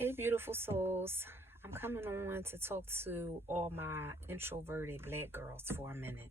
Hey, beautiful souls. I'm coming on to talk to all my introverted black girls for a minute.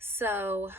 So,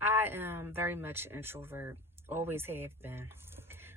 I am very much an introvert, always have been.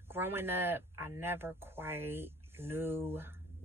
Growing up, I never quite knew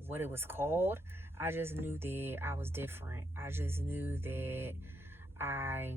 what it was called. I just knew that I was different. I just knew that I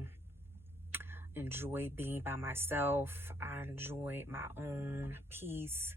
enjoyed being by myself. I enjoyed my own peace,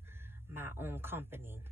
my own company.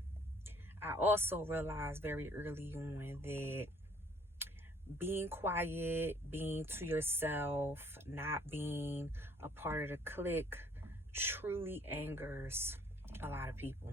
I also realized very early on that being quiet, being to yourself, not being a part of the clique truly angers a lot of people.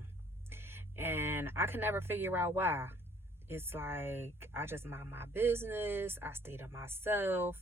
And I can never figure out why. It's like I just mind my business, I stay to myself,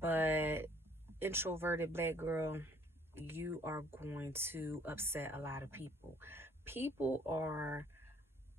but introverted black girl, you are going to upset a lot of people. People are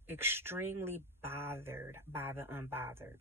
extremely bothered by the unbothered.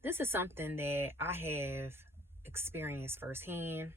This is something that I have experienced firsthand.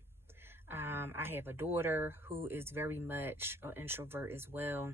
I have a daughter who is very much an introvert as well,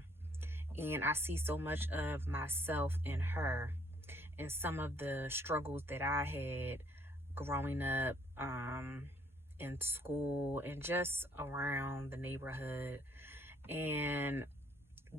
and I see so much of myself in her and some of the struggles that I had growing up in school and just around the neighborhood. And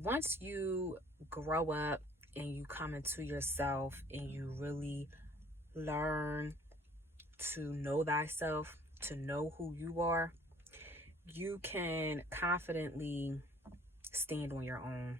once you grow up and you come into yourself and you really learn to know thyself, to know who you are, you can confidently stand on your own,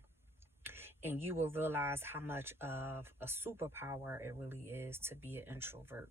and you will realize how much of a superpower it really is to be an introvert,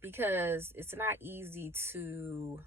because it's not easy to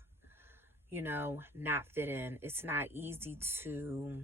not fit in. It's not easy to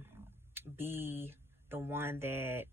be the one that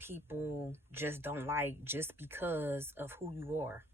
people just don't like just because of who you are.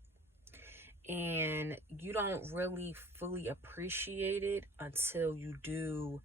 And you don't really fully appreciate it until you do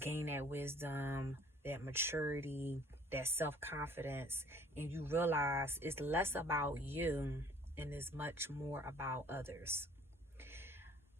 gain that wisdom, that maturity, that self-confidence, and you realize it's less about you and is much more about others.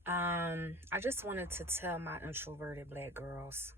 I just wanted to tell my introverted black girls,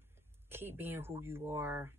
keep being who you are,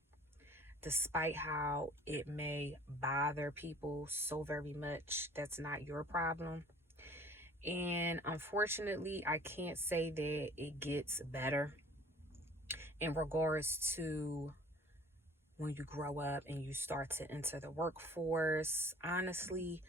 despite how it may bother people so very much. That's not your problem. And unfortunately, I can't say that it gets better in regards to when you grow up and you start to enter the workforce. Honestly,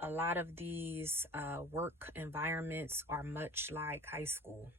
a lot of these work environments are much like high school,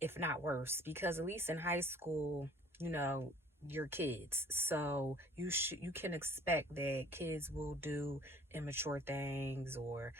if not worse, because at least in high school, you're kids, so you can expect that kids will do immature things, or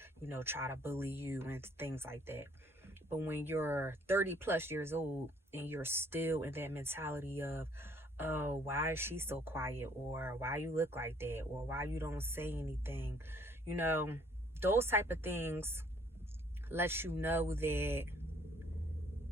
try to bully you and things like that. But when you're 30 plus years old and you're still in that mentality of, oh, why is she so quiet, or why you look like that, or why you don't say anything, you know those type of things let you know that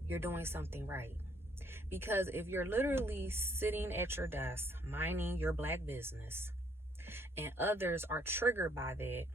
you're doing something right. Because if you're literally sitting at your desk minding your black business and others are triggered by that,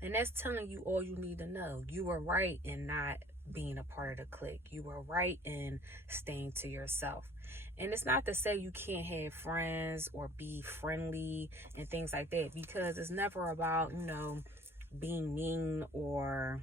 then that's telling you all you need to know. You were right in not being a part of the clique. You were right in staying to yourself. And it's not to say you can't have friends or be friendly and things like that, because it's never about, being mean or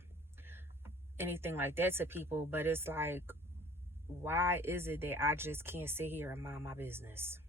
anything like that to people. But it's like, why is it that I just can't sit here and mind my business?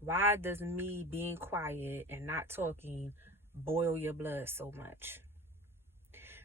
Why does me being quiet and not talking boil your blood so much?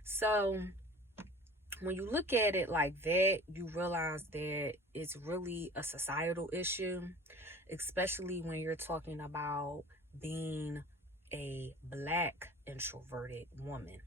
So when you look at it like that, you realize that it's really a societal issue, especially when you're talking about being a black introverted woman.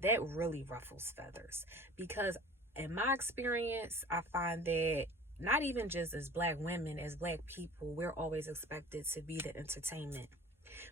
That really ruffles feathers, because in my experience, I find that not even just as black women, as black people, we're always expected to be the entertainment.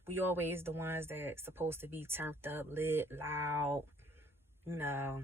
We always the ones that's supposed to be turned up, lit, loud, you know,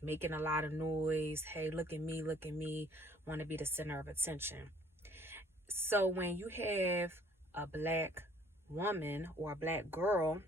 making a lot of noise. Hey, look at me, want to be the center of attention. So when you have a black woman or a black girl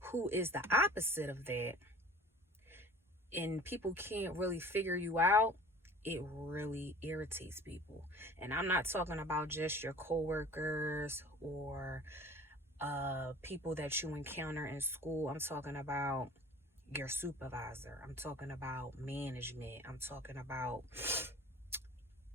who is the opposite of that, and people can't really figure you out, it really irritates people. And I'm not talking about just your coworkers or people that you encounter in school. I'm talking about your supervisor. I'm talking about management. I'm talking about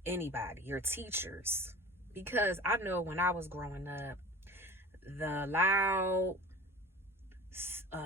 anybody, your teachers. Because I know when I was growing up, the loud,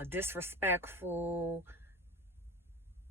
disrespectful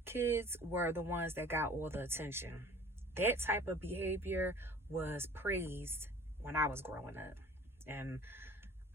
kids were the ones that got all the attention. That type of behavior was praised when I was growing up. And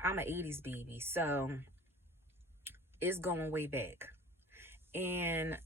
I'm an 80s baby, so it's going way back. And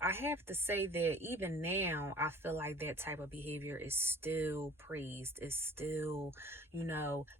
I have to say that even now, I feel like that type of behavior is still praised, is still,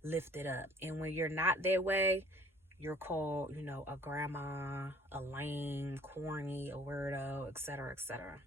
lifted up. And when you're not that way, you're called, a grandma, a lame, corny, a weirdo, etc., etc.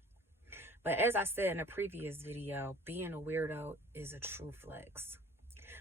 But as I said in a previous video, being a weirdo is a true flex.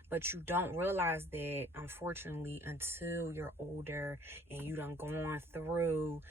But you don't realize that, unfortunately, until you're older and you done gone through,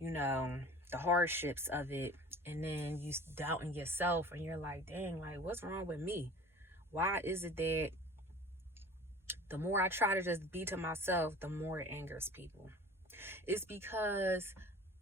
the hardships of it. And then you doubting yourself and you're like, dang, like, what's wrong with me? Why is it that the more I try to just be to myself, the more it angers people? It's because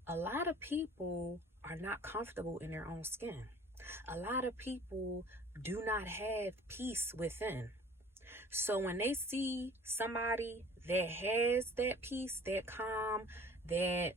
a lot of people are not comfortable in their own skin. A lot of people do not have peace within. So when they see somebody that has that peace, that calm, that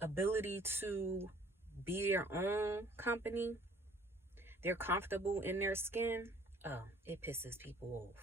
ability to be their own company, they're comfortable in their skin, it pisses people off.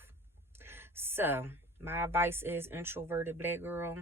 So my advice is, introverted black girl,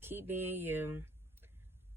keep being you,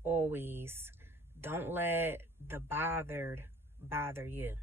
always. Don't let the bothered bother you.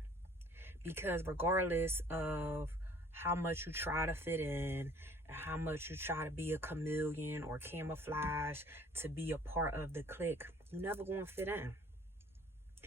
Because regardless of how much you try to fit in and how much you try to be a chameleon or camouflage to be a part of the clique, you're never going to fit in.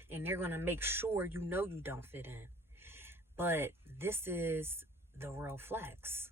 And they're going to make sure you don't fit in. But this is the real flex.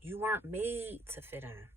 You weren't made to fit in.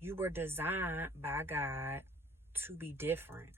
You were designed by God to be different.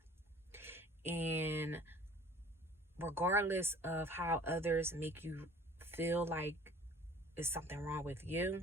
And regardless of how others make you feel like is something wrong with you,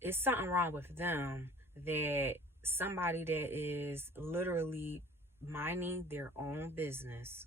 it's something wrong with them that somebody that is literally minding their own business,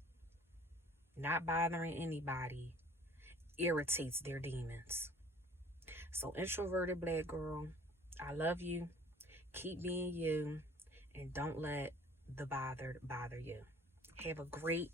not bothering anybody, irritates their demons. So introverted black girl, I love you. Keep being you, and don't let the bothered bother you. Have a great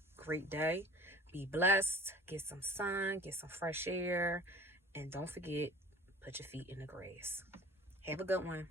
day. Be blessed. Get some sun, get some fresh air, and don't forget, put your feet in the grass. Have a good one.